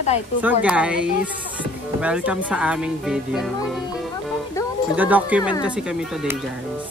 So guys, welcome sa aming video. Magdo-document kasi kami today guys.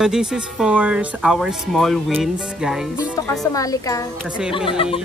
So this is for our small wins guys. Dito ka, sumali ka. Kasi may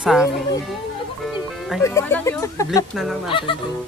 sa amin. Ay, blip na lang natin to.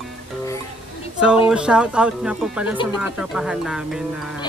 So shout out nga po pala sa mga tropahan namin na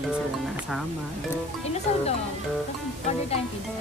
hindi sila nasama. Inasal daw. Tapos order tayong pizza.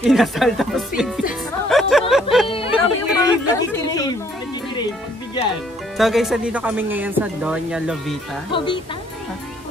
Inasal tapos pizza. So guys, dito kami ngayon sa Doña Lovita. Jovita?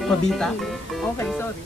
Jovita? Okay, sorry.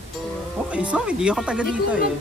Okay, sorry. Di ako taga dito eh.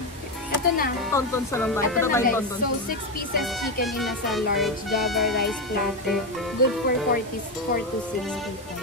Ito na. Tonton sa lambat. Ito na guys. So 6 pieces chicken in a large Java rice platter. Good for 4 to 6 people.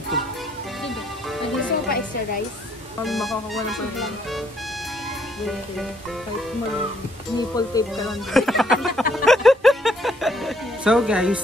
Ito. Gusto mo pa extra rice? Makakakuha ng pala. Kahit nipple tape ka lang. So guys,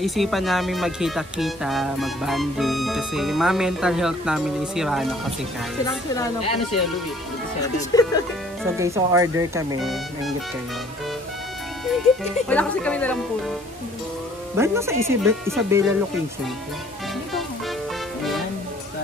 isipan namin magkita-kita, mag-banding kasi yung mga mental health namin ay sira na kasi guys. Sirang-sira na po. Ano siya, Louie? So guys, order kami. Nainggit kayo. Wala kasi kami nalang po. Bakit nasa Isabela location ko? Dito ka. Ayan, sa...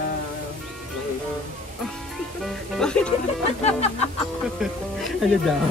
Ano daw?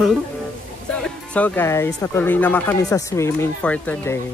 So guys, natuloy naman kami sa swimming for today.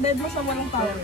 Dead mo sa walang power.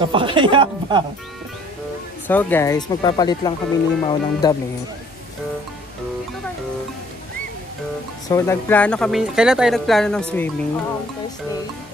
Napakaya ba? So guys, magpapalit lang kami ni Mau ng damit. So nagplano kami, kailan tayo nagplano ng swimming?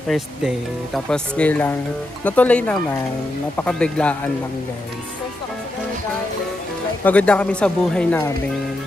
Thursday. Tapos ngayon lang, natuloy naman, napakabiglaan lang guys. Pagod na kami sa buhay namin.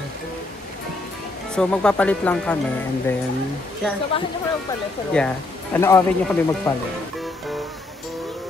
So magpapalit lang kami and then... Yeah. Samahan niyo ko lang palit. Yeah. Ano oras nyo kami magpalit?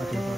Okay ba?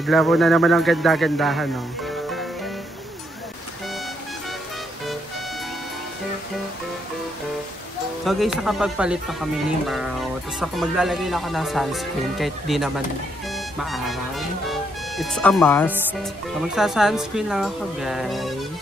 Naglaro na naman ang ganda-gandahan, no? So guys, nakapagpalit na kami ni Mau. Tapos ako maglalagay lang ako ng sunscreen kahit di naman maaraw. It's a must. So, magsa-sunscreen lang ako guys.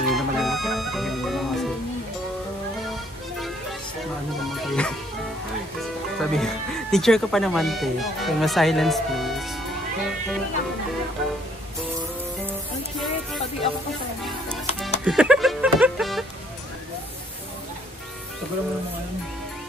Hindi naman lang ako. Ano naman kayo? Sabi, teacher ko pa naman te. So, ma-silence please. Ang cute. Pati ako pa sa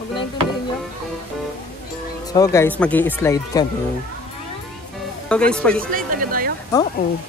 Huwag na intindihin nyo. So guys, mag-i-slide kami. So guys, Slide agad tayo? Oo.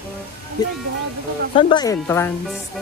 Saan ba entrance?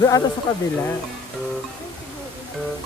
Doon ata sa kabila.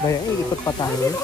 Baya, ikot pa tayo.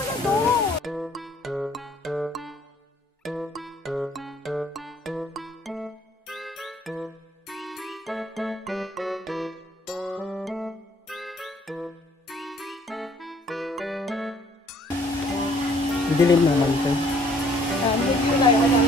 Dilim naman ito.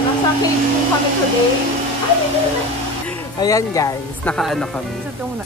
Nasa cake kami today. Ayan guys, nakaano kami. Ito muna.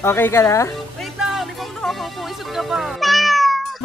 Okay ka na? Wait lang, di pa ako nakakaupo. Isip ka pa.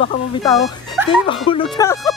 Baka mabitaw. Hindi, mahulog na ako.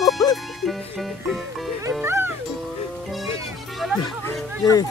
Yay.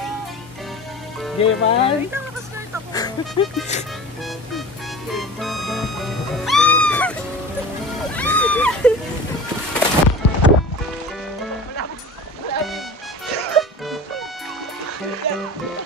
Yay man. Wait lang, nakaskirt ako.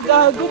Gago.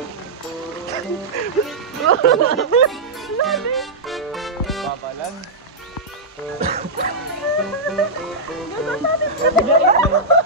Papalan.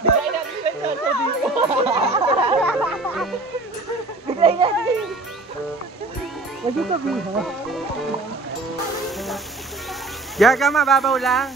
Bigay natin sa dito. Bigay natin. Wag yung tabiha. Gaga, mababaw lang.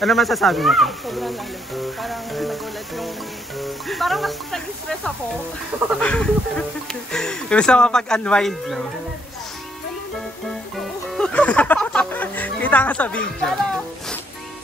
Ano masasabi mo to? Sobrang lalim. Parang nagulat yung... Parang mas nag-stress ako. Ibig sa mapag-unwind, no? Kita nga sa video.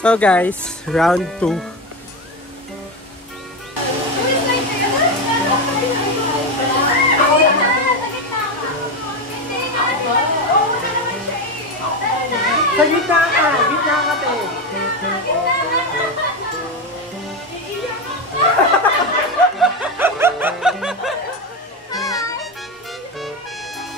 So guys, round 2. Sa gitna ka! Gitna ka, te!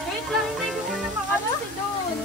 Wait lang, hindi ko muna makano si Don.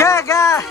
Gaga!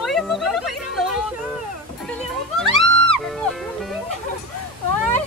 Uy, yung mukha ko ito. Dali mo pa. Ay.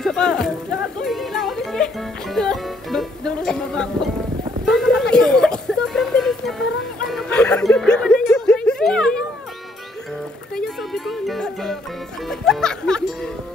Isa pa! Gago, hindi na ako din. Doon sa baba ko. Sobrang bilis niya, parang ano, parang hindi pa na yung kaya sabi ko,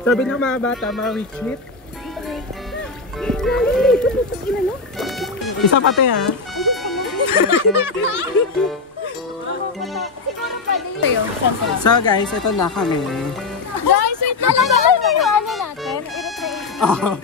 Sabi ng mga bata, mga witchmit. Isa pa, te, ha? So guys, ito na kami. guys, wait talaga, ano yung ano natin? I-recreate. Oh.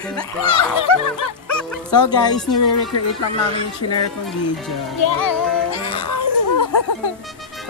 So guys, nire-recreate lang namin yung shinare kong video. Yes!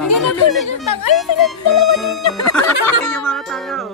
Hindi na tunod yung tang. Ay, dalawa ninyo. Ayun yung mga tao.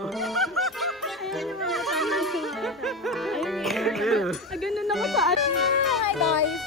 Ganun naman sa atin. Hi guys.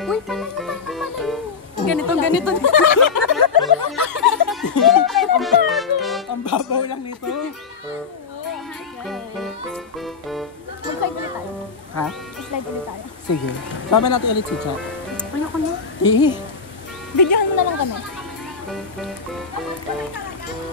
Uy, palayo tayo ng palayo. Ganito. Ang babaw lang nito. Mag-slide ulit tayo. Ha? Slide ulit tayo. Sige. Sama natin ulit si Chok. Ayoko na. Bigyan mo na lang kami.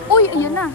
Uy, ayan na.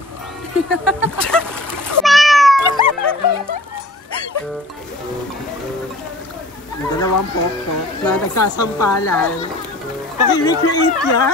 Yung dalawang pop-pop na nagsasampalan. Paki-recreate niya.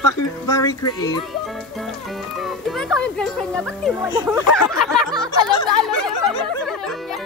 Paki-recreate. Di ba ikaw yung girlfriend niya? Ba't di mo alam? alam na yung girlfriend niya.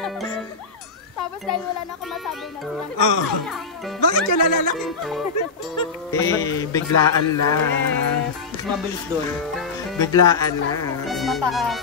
Tapos dahil wala na ako masabi na sila. Oh. Bakit yung lalaki? Biglaan lang. Mas mabilis doon. Biglaan lang. Mataas.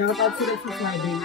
Shout out sila sa sliding.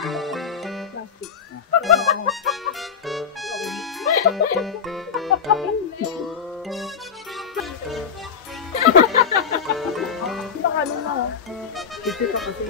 Picture ka kasi.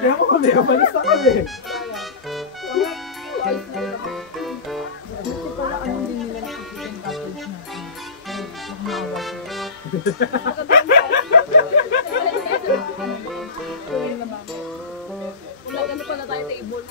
Kaya mo kami, malis na kami. Wala, ganun pala tayo table.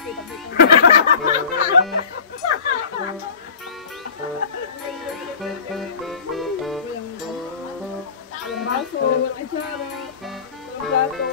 Walang baso, walang itsara, walang plato.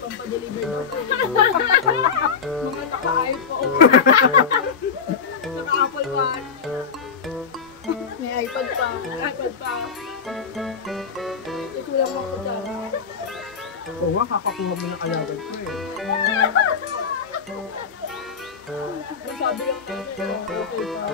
Pampa-deliver na ako. Mga naka-iPhone. Naka-Apple Watch. May iPad pa. Ito lang ako dyan. Oo, kakakuha mo ng alagad ko eh. Sabi lang natin, okay pa.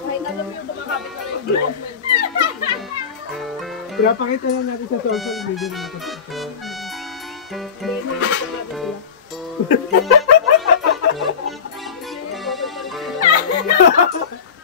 Kahit alam mo yung kumakapit na rin yung movement. Pinapakita lang natin sa social media na nakapagpapakita. Hindi natin sila.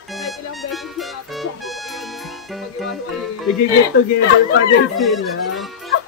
Kahit ilang beses sila natin sa buhay, mag-iwan-wali. Nag-get together pa din sila.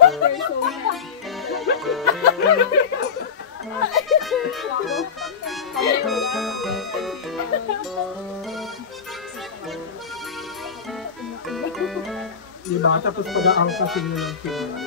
They're so happy. Diba? Tapos pag-aangkasin nyo ng signal.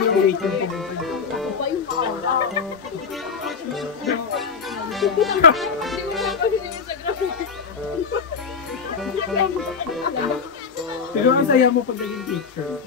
Yung waiting pumunta nyo. Ako pa yung makakala. Hindi ko na ako yung Instagram. Pero ang saya mo pag naging teacher.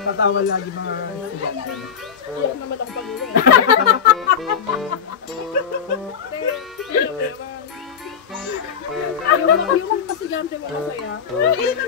Tatawa lagi mga estudyante. Iyak naman ako pag-uwi. Yung pasigante mo na saya.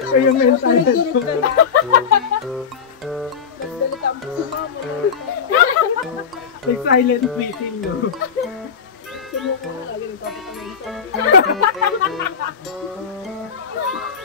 O yung mental health mo. Nagdalita ang puso mo. Like silent quitting, no? Sumuko na lagi nagpapatamin sa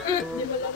hindi mo lang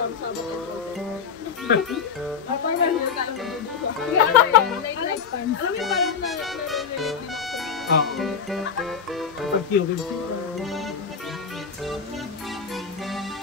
Sama-sama tayo. Parang hindi ka alam magbubuka. Night time. Alam mo parang na-relate din ako. Oo. Pag curious.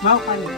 Mau ka niya.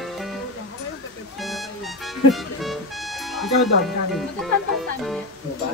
Ikaw doon, kanin. Magkasal pa sa amin eh. Diba?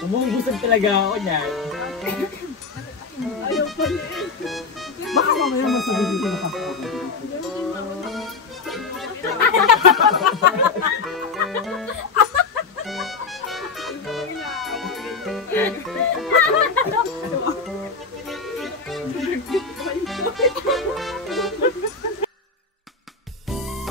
Umubusog talaga ako niyan. Ayaw pa niya. Baka mamaya masabi dito na kapag.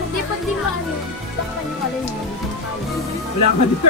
Hindi pag di maano, saktan yung alin mo. Wala ka dito.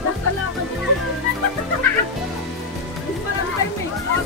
Basta lang ako dyan. Marami tayong make-up.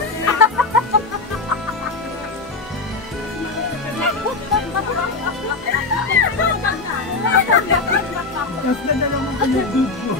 Mas nadala mo ko yung boot mo.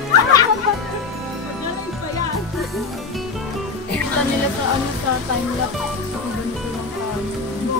Ganun pa yan. Kita nila sa ano sa time-lapse. Kung ganito lang sa ano.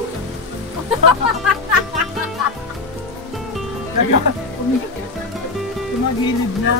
Tumagilid na.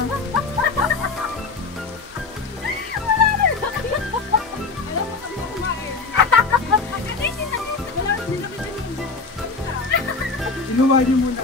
Inuwa niyo muna.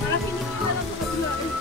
Parang hindi ko na lang sa kabila eh.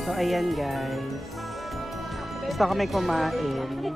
So ayan guys. Gusto kami kumain.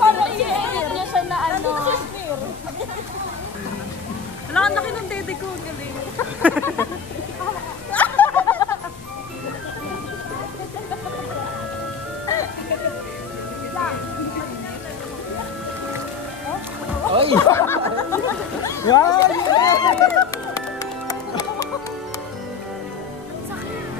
Parang i-edit niya siya na ano. Wala kang laki ng dede ko. Galing. Oy! Wow!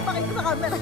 Pakita sa camera.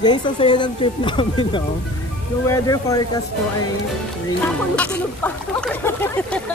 Guys, ang saya ng trip namin, no? Yung weather forecast po ay rainy. Nakulog-kulog pa.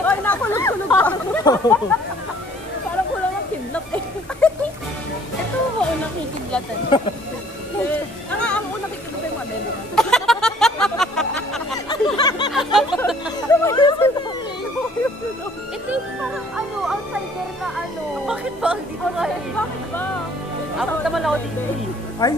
Ay, nakulog-kulog pa. Parang kulang ng kidlat eh. Ito mo unang kikiglatan. Ang unang kikidlat yung mga dede. Ito yung parang ano, outsider na ano. Bakit ba? Dito ka eh. Bakit ba? Abot naman ako dito eh. Ay,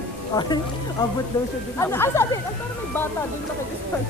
abot daw siya dito. Ano, sabi, ang parang may bata doon nakikispan.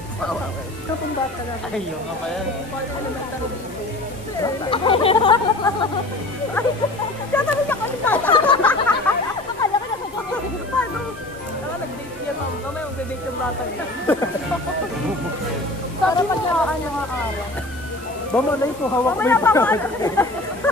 Kapang bata na. Ayun nga pala. Parang elementary dito. Tatanong niya kami bata. Akala ka nagagawin. Paano? Nag-date yan, ma'am. Mamaya mag-date yung bata niya. Para pag ano nga araw. Bamalay ko, hawak mo yung pagkakas.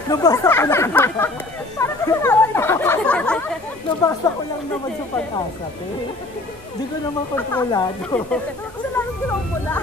Nabasa ko lang naman. Nabasa ko lang naman sa pag-asa. Hindi ko naman kontrolado. Kasi lalo ko lang mula.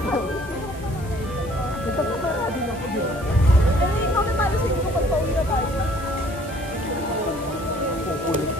Ito ko ba din ako dito? Eh, ikaw na talo sa inyo pag pauwi na tayo. Kukulit.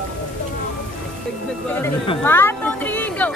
1, 2, 3, go!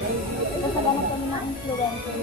Kasalanan kami ng influencer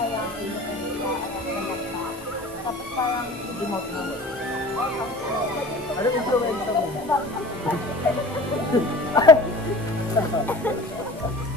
around the tapos parang Remote na mo. Ano influencer mo?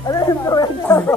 Ano influencer mo?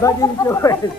Bad influence.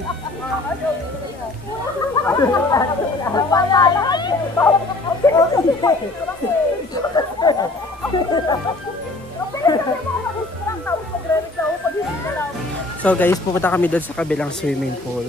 So guys, pupunta kami doon sa kabilang swimming pool.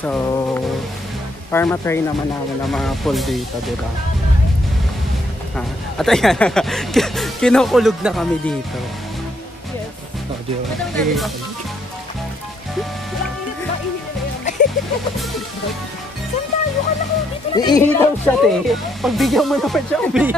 So, para matry naman namin ang mga pool dito, diba? At ayan, kinukulog na kami dito. Yes. Oh, diba? saan tayo ka na kung dito? Iihi daw siya, te. Pagbigyan mo naman siya umihi.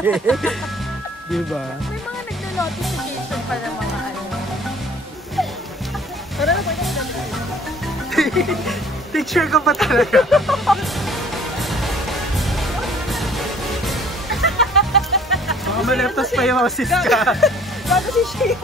Diba? May mga nagno-notification pa ng mga ano. Tara na po yung Teacher ka pa talaga. Baka maleptos pa yung sis ka. bago si Shane.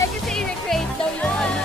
Kasi i-recreate daw yung ano.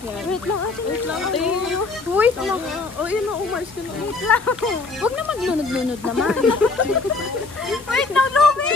Wait lang ate. Wait lang ate. Wait lang. Oh, yun na. Umayos ka na. Wait lang. Huwag na maglunod-lunod naman. Wait lang, Lumi!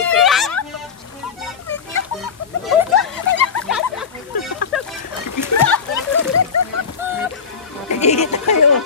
Gigit tayo.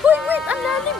Wait, ang lalim.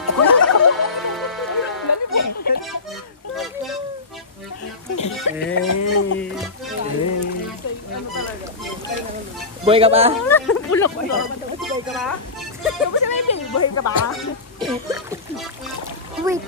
Buhay ka ba? Bulak ko. Buhay ka ba? Tapos na yun. Buhay ka ba? Wait.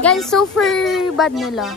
Guys, super bad nila.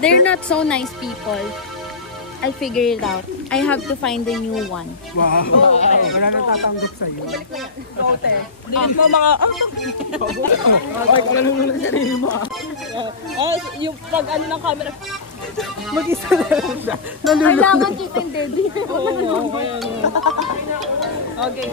They're not so nice people. I'll figure it out. I have to find a new one. Wow. Wala nang tatanggap sa'yo. Note. Dingin mo mga... Ay, kung nalulunod sa sarili mo ah. yung pag ano ng camera. Mag-isa na lang siya. Nalulunod. Kailangan kita yung daddy. Okay.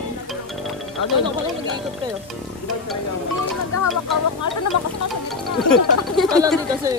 Ano lang nag-iikot kayo? Hindi, naghahawak-hawak nga. Ito naman kasi nasa dito na. Alam din kasi.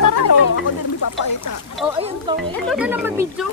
Tara. Ako din may papakita. Oh, ayun to. Ito na naman video.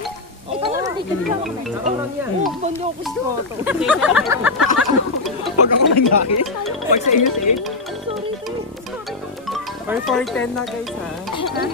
Ikaw na dito. Hawak na. Oh, bandi ako gusto ko to. Pag ako nangyari, pag sa inyo safe. Or 4:10 na guys ha. Ay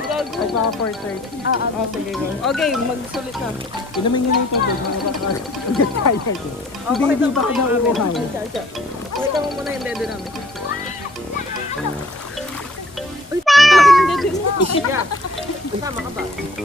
mga 4:30. Sige go. Okay, magsulit na. Inamin niyo na ito. Hindi ba ka na uuhaw? Wait mo muna yung dede namin.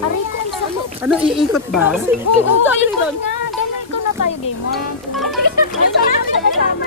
Aray ko, ang sakit. Ano, iikot ba? Oo, ikot nga. Ganun ikaw na tayo, gamer. Ay, hindi na kasama.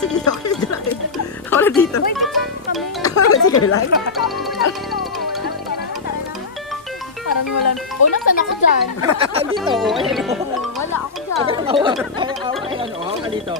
Sige, okay. Ako na dito. Wait, kami. Sige lang. Parang wala. Oh, nasan ako dyan? Dito, ayun o. Wala ako dyan. Ayun o, ka dito.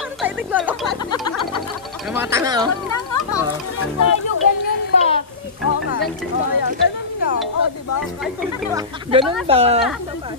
Ano tayo naglalakas? Yung mga tanga o. Wag na nga. Kasunod tayo. Ganyan ba? Oo nga. Oo, ayan. Ganun nga. Oo, diba? Ganun ba?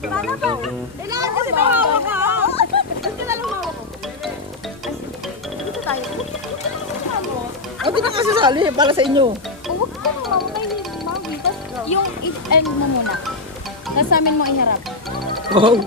Paano ba? Kailangan kasi mahawa ka. Ba't ka nalang mahawa ko? Dito tayo. Hindi na nga sasali para sa inyo. Oh, huwag ka na mamatay ni Mami. Tapos yung end mo muna. Tapos sa amin mo iharap. Oh.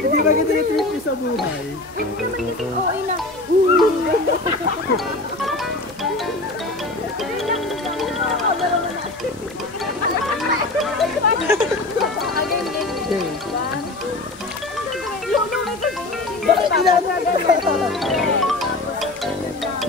Hindi ba kita na-trip niyo sa buhay? Oo, ina.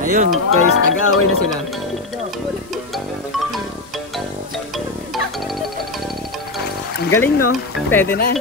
Ayun, guys, nag-aaway na sila. Ang galing, no? Pwede na.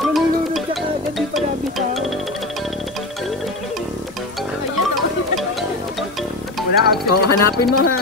Nanulunod ka agad, di pa nabitaw. Wala kang Oo, hanapin mo ha.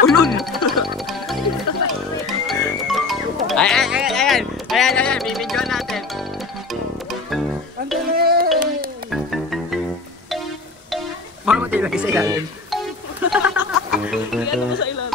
ulol. Ayan, bibidyoan natin. Ang dali! Baka matilagay sa ilalim. Tingnan mo sa ilalim.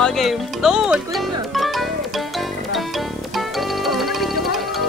Okay, doon! Kunin mo na.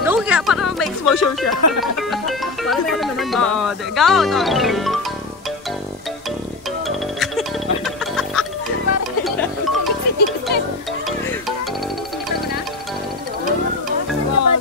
Doon kaya, para may exposure siya. Para meron naman, diba? Oo, go! Doon!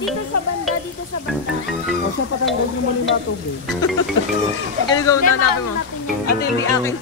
Dito sa banda, dito sa banda. O siya patanggal yung mali na tubig. Sige, go! Nanapin mo. Ate, hindi akin.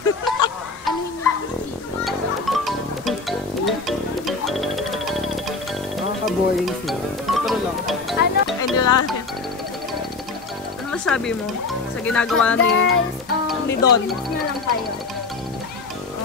Nakaka-boring sila. Pero lang. Ano? And yun natin. Ano masabi mo sa ginagawa Guys, ni Don? minutes na lang tayo.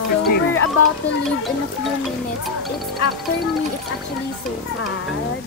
So we're about to leave in a few minutes. It's after me, it's actually so sad.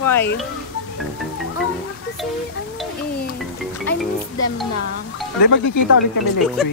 Why? Kasi ano I miss them na. Hindi, magkikita ulit kami next week.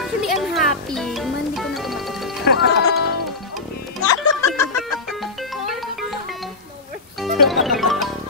Actually, I'm happy. Hindi ko na tumatapos.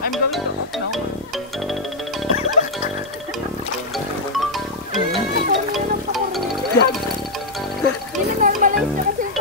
I'm going to no. Ini-normalize na kasi yung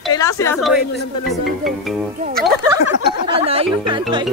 Kailangan sinasawit. Anay. Nakasigaw ka agad.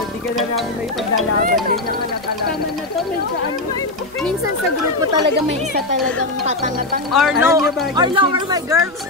Hindi ka na namin may paglalaban. Ganyan ka na talaga. Tama na to, medyo ano. Minsan sa grupo talaga may isa talagang tatanga-tanga. Or Alam no, niyo ba, or guys, lower my girls.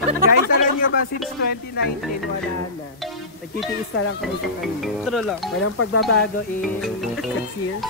Guys, alam niyo ba, since 2019, wala na. Nagtitiis na lang kami sa kanya. True lang. Walang pagbabago in 6 years.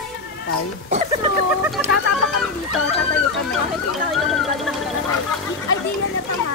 5. So, tatapa kami dito, tatayo kami. Nakikita ko yung galing ng talaga. Idea na to ha.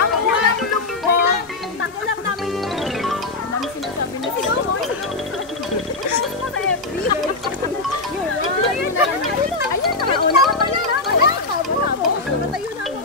Ang ulan lumbo. Takulap namin yung ang dami sinasabi na sigaw mo. Post mo sa FB. Ayun na, mauna. Wala. Matayo na ako.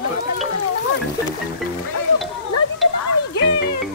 Lagi na tayo, again.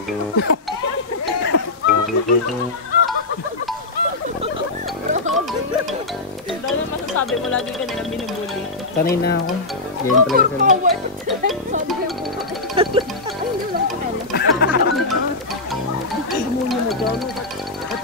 Dahil ang masasabi mo, lagi ka nilang binubuli. Sanay na ako. Ganyan talaga sila.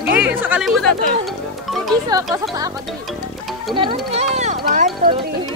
Eh, sakalin mo natin. Nag-isa ka sa paa ko. Meron nga. 1, 2, 3.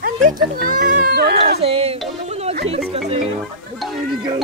Andito nga. Go na kasi. Huwag mo na mag-change kasi. Come on. Go.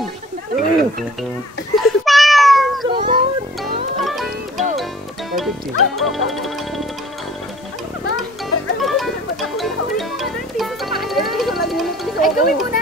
Ay, gawin mo na.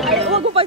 Ay, huwag mo pa.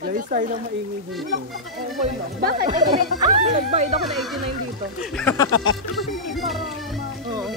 Guys, tayo lang maingay dito. Bakit? Nagbayad ako na 89 dito. Oo.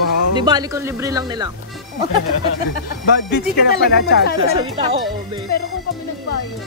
Wow. Di bali kung libre lang nila. Bitch ka na pala, Chacha. Salita, oo, be. Pero kung kami nagbayo.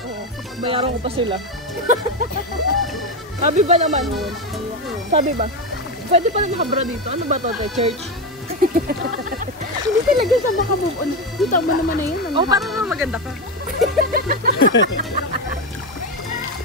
Bayaran ko pa sila. Sabi ba naman? Sabi ba? Pwede pa na makabra dito. Ano ba to? Church? Hindi talaga sa makamove on. Kita mo naman na yun. Oh, parang naman maganda ka.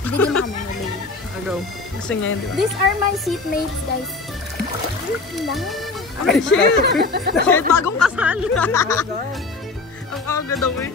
Hindi din makamove. Agaw. Gusto niya yun, di ba? These are my seatmates, guys. Wait lang. Ay, shit! Shit, bagong kasal! Ang aga daw eh.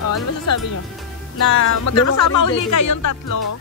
Oh, ano masasabi nyo? Na magkakasama uli kayong tatlo.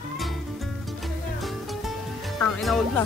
Tang, inawag na.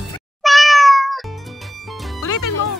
Ulitin mo!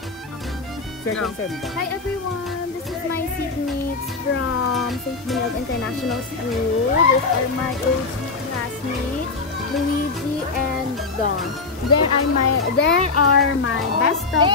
Second sem ba? Hi everyone, this is my seatmates from St. Benilde International School. These are my old classmates. Luigi, and Dawn. They are my best of.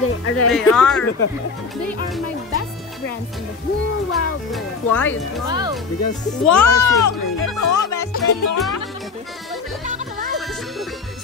They are my best friends in the whole wild world. Why? Wow. Because Wow! Ito, best friend mo.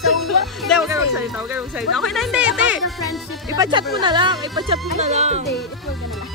Hindi, huwag ka magsalita. Okay na, hindi. Your friendship. Ipa-chat mo na lang. Ipa-chat mo na lang. Today, it will gonna last.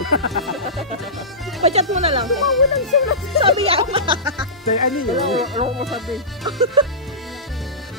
Ipa-chat mo na lang. Sabi Yama. Say, ano yun? Ano ko sabi?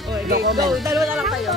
Okay, go. Dalawa na lang tayo.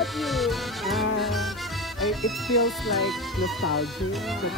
It feels like nostalgic. But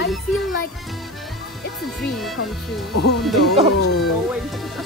I feel like it's a dream come true. oh no!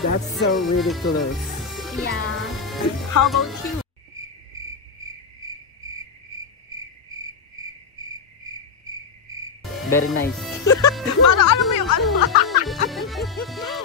That's so ridiculous. Yeah. How about you? Very nice. Ano mo yung ano?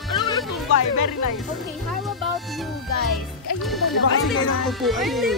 Ano mo yung Mumbai? Very nice. Okay, how about you guys? Ayun ba na? Kasi kayo ng upuan eh.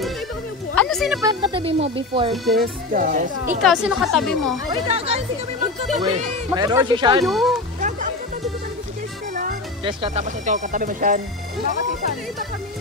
Ano sino pa yung katabi mo before? Jessica. Ikaw, sino katabi mo? Uy, gaga, hindi kami magkatabi. Meron si Sean. Gaga, ang katabi ko lang si Jessica lang. Jessica, tapos ikaw katabi mo Sean. Bakit si Sean? Iba kami.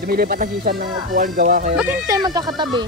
Lumilipat na si Sean ng upuan, gawa kayo. Ba't hindi tayo magkakatabi?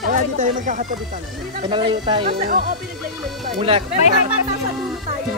Kaya di tayo magkakatabi talaga. Pinalayo tayo. Oo, pinaglayo-layo tayo. Mula. May hanggang nasa dulo tayo.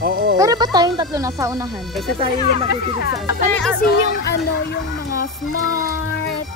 Oo. Pero ba't tayong tatlo nasa unahan? Kasi tayo yung nakikinig sa akin. Kami kasi yung yung mga smart,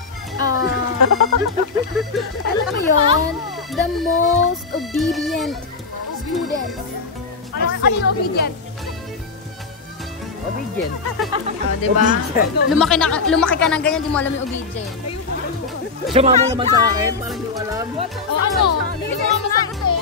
alam mo yon, the most obedient students. Ano yung obedient? Obedient. Diba? Lumaki ka ng ganyan, di mo alam yung obedient. Sumama mo naman sa akin, parang di ko alam. O ano? Hindi ko nga masagot eh.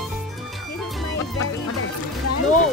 No.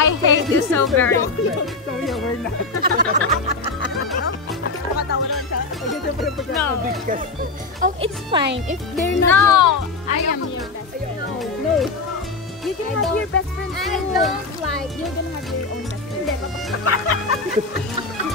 I hate you so very much. So yeah, we're not. No. Oh, it's fine if they're not. No, I am your best friend. No. You can have your best friend too. I don't like. You're gonna have your own best friend.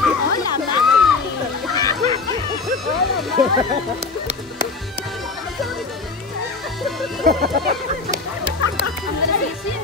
Oh, lama. I'm gonna see you.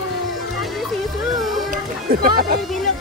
I'm gonna see you too. Oh, baby, look.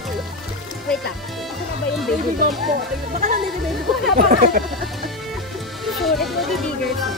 Wait lang. Ano ba yung baby doll po? Baka nandito baby ko. So it will be bigger soon.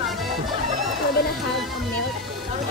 We're gonna have a milk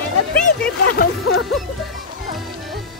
and a baby bump.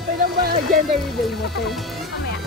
Pero ba gender reveal mo to? Mamaya.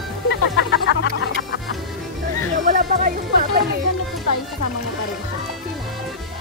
Wala pa kayong patay eh. Ganun po tayo kasama mo pa rin siya.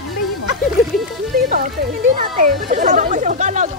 Yung baby mo? Hindi natin. Hindi natin. Kasama ko siya. Galag.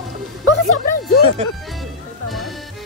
Baka sobrang zoom!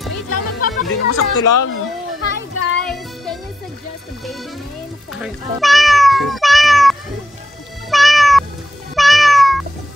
Wait lang, magpapakita Hindi naman sakto lang. Hi guys! Can you suggest a baby name for us?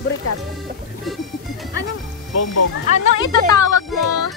Burikat. Bongbong. Anong itatawag mo?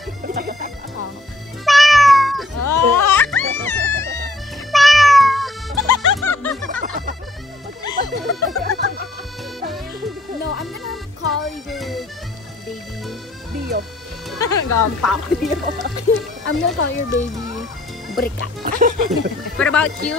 No, I'm gonna call your baby Dio. Gampak. I'm gonna call your baby Burikat. What about you?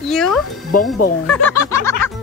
You? Bongbong.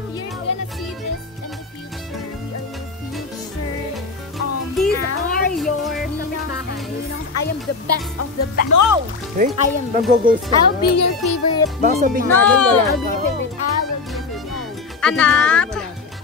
You're gonna see this in the future. We are your future. These are your ninongs. I am the best of the best. No! Hey, I am. nag-ghost ka I'll na. be your favorite. Baka sabihin namin wala I'll be ka. your favorite. I will be your favorite. Anak!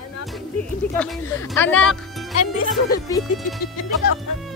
Anak, hindi kami yung Anak! And this will be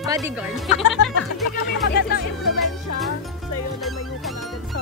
bodyguard. hindi kami magandang influensya sa'yo na mayo ka na agad sa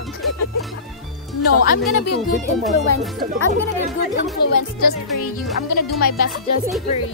No, I'm gonna be a good influence. I'm gonna be a good influence just for you. I'm gonna do my best just for you.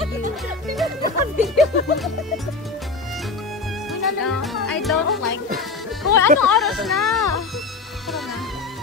No, I don't like that. Oh, anong oras na?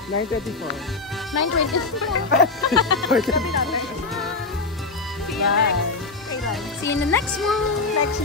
9:24. 9:20. See you in the next one.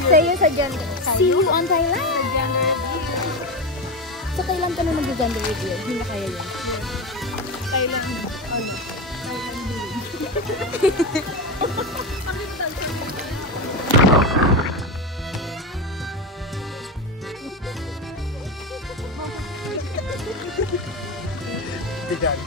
Say you sa gender. See you on Thailand. Sa Thailand ka na mag-gender review. Hindi na kaya yun. Thailand. pwede yan.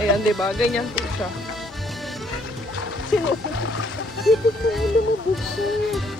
Ayan, diba? Ganyan po siya.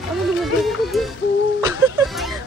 Ano lumabas po?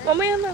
Mamaya na.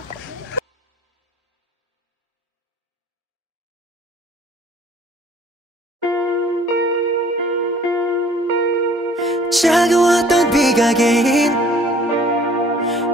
차가웠던 비가 개인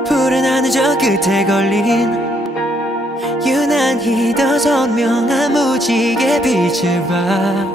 푸른 하늘 저 끝에 걸린 유난히 더 선명한 무지개 빛을 봐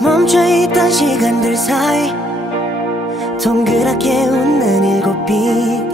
멈춰있던 시간들 사이 동그랗게 웃는 일곱 빛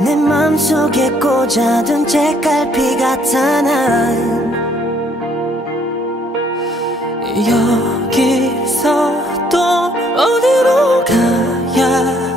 내 맘속에 꽂아둔 책갈피 같아 난 여기서 또 어디로 가야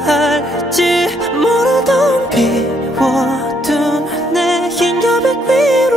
할지 모르던 비워둔 내 흰 여백 위로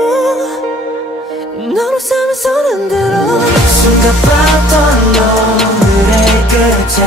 너로 삼은 손 흔들어 순간 봤던 오늘의 끝에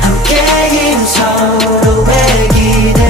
함께인 서로의 기대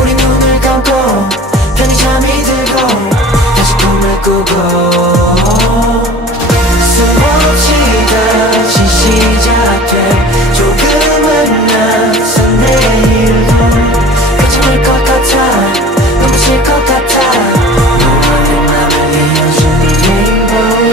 우리 눈을 감고 편히 잠이 들고 다시 꿈을 꾸고 수없이 다시 시작돼 조금은 낯선 내일도 끝이 날 것 같아 너무 질 것 같아 너와의 맘을 이어주는 레인보우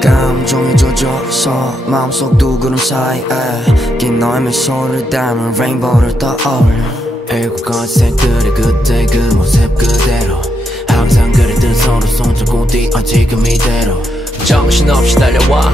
감정이 젖어서 마음속 두 구름 사이에 긴 너의 미소를 닮은 레인보우를 떠올려 일곱 색들의 그때 그 모습 그대로 항상 그랬던 서로 손잡고 뛰어 지금 이대로 정신없이 달려와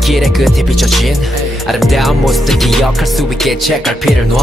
길의 끝에 비춰진 아름다운 모습들 기억할 수 있게 책갈피를 놔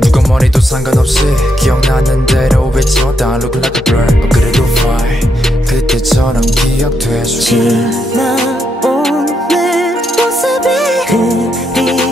누가 뭐래도 상관없이 기억나는 대로 외치다 Looking like a blur 그래도 fine 그때처럼 기억돼줘 지나온 내 모습이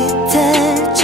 흐릿해진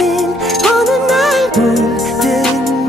어느 날 문득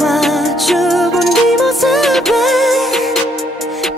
마주본 네 모습에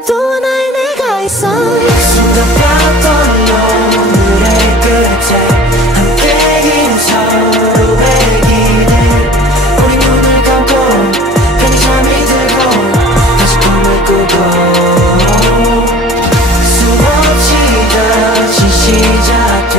또 하나의 내가 있어 순간 봤던 오늘의 끝에 함께인 서로의 기대 우리 눈을 감고 편히 잠이 들고 다시 꿈을 꾸고 수없이 다시 시작돼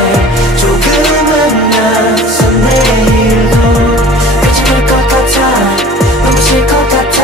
조금은 낯선 내일도 끝이 날 것 같아 너무 질 것 같아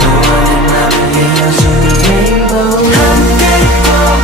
너와의 맘을 이어주는 레인보우 함께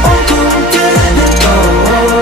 어둠 뜨는 거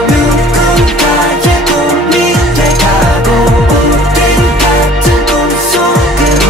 누군가의 꿈이 돼가고 우린 같은 꿈속으로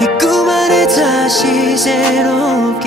이 꿈 안에 다시 새롭게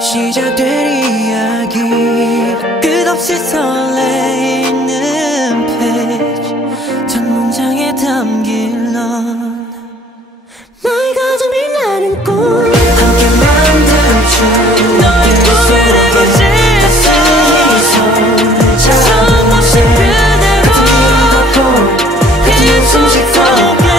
시작될 이야기 끝없이 설레이는 페이지 첫 문장에 담긴